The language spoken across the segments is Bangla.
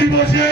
দিবসে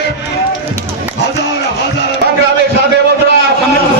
হাজার হাজার সংগ্রামের সাথে বন্ধুরা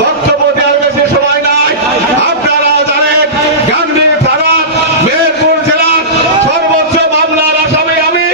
বক্তব্য দেওয়ার বেশি সময় নাই। আপনারা জানেন গান্ধী থানা মেহেরপুর জেলার সর্বোচ্চ মামলার আসামি আমি।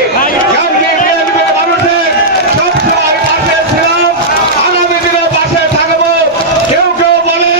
গান্ধী বিএনপি মানুষের সবসময় পাশে ছিলাম, আগামী দিনে পাশে থাকবো। কেউ কেউ বলে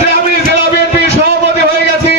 যে আমি জেলা বিএনপি সভাপতি হয়ে গেছি,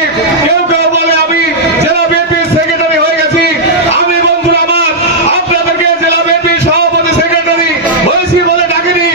কেউ কেউ বলে আমি জেলা বিএনপি সেক্রেটারি হয়ে গেছি। আমি বন্ধুরা আমার আপনাদেরকে জেলা বিএনপি সভাপতি সেক্রেটারি হয়েছি বলে ডাকিনি।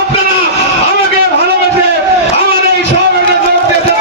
আপনারা আমাকে ভালোবেসে আমার এই সভাপতি যোগ দিয়েছেন।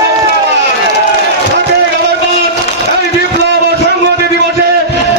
সাথে গতকাল এই বিপ্লব ও সংহতি দিবসে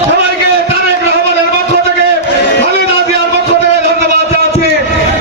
সবাইকে তারেক রহমানের পক্ষ থেকে, খালেদা জিয়ার পক্ষ থেকে ধন্যবাদ জানাচ্ছি।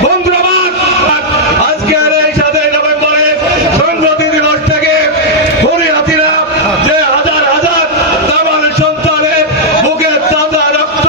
বন্ধুরা আমার আজকের এই 7 নভেম্বরের সংহতি দিবস থেকে খুনিহাতিরা যে হাজার হাজার তামাল সন্তানের বুকের তাজা রক্ত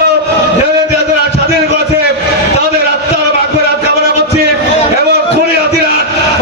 ঢেলে দিয়ে যারা স্বাধীন করেছে তাদের আত্মার মাগফিরাত কামনা করছি এবং খুনিহাতিরা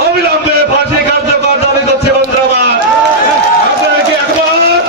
অবিলম্বে ফাঁসি কার্যকর দাবি করছি। বন্ধুরা আমার আপনারা কি একমত?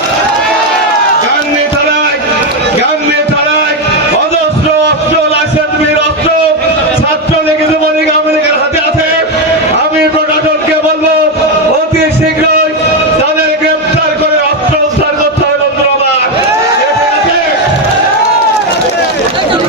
গান্ধী থানায় অজস্র অস্ত্র, লাইসেন্সবিহীন অস্ত্র ছাত্রলীগ যুবলীগ আওয়ামী লীগের হাতে আছে। আমি প্রশাসনকে বলবো অতি শীঘ্রই তাদের গ্রেপ্তার করে অস্ত্র উদ্ধার করতে হবে। বন্ধুরা আমার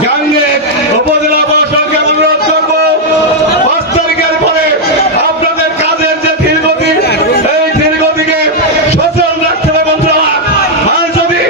গান্ধী উপজেলা প্রশাসনকে অনুরোধ করবো 5 তারিখের পরে আপনাদের কাজের যে ধীরগতি, এই ধীরগতিকে সচল রাখতে হবে। বন্ধুরা আর যদি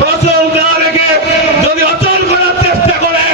সচল না রেখে যদি অচল করার চেষ্টা করে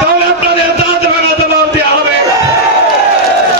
তাহলে আপনাদের দাঁত ভাঙা জবাব দেওয়া হবে।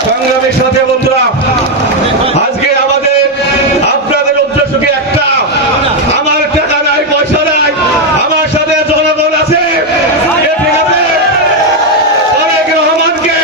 সংগ্রামের সাথে বন্ধুরা আজকে আমাদের আপনাদের উদ্দেশ্য কি একটা, আমার টাকা নাই পয়সা নাই, আমার সাথে জনগণ আছে। ঠিক আছে, তারেক রহমানকে,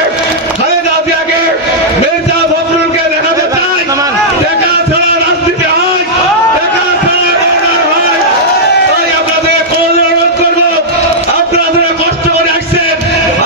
খালেদা জিয়াকে, মির্জা ফখরুলকে দেখাতে চাই টাকা ছাড়া রাজনীতি হয়, টাকা ছাড়া গণনা হয়। তাই আপনাদের অনুরোধ করবো, আপনারা কষ্ট করে আসছেন,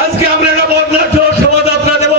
আজকে আমরা একটা বর্ণাঢ্য শোভাযাত্রা দেব।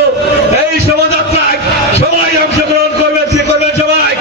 এই শোভাযাত্রায় সবাই অংশগ্রহণ করবেন, কি করবেন সবাই।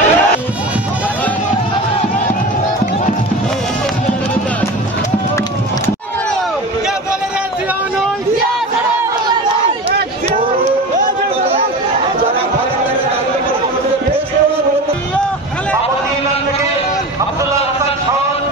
আব্দুল্লাহ হাসান খান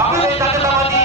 বাংলাদেশ জাতীয়তাবাদী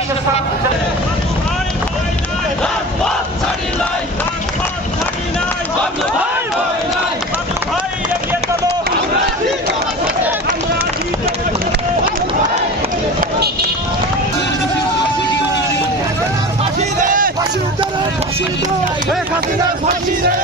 ফাঁসি দে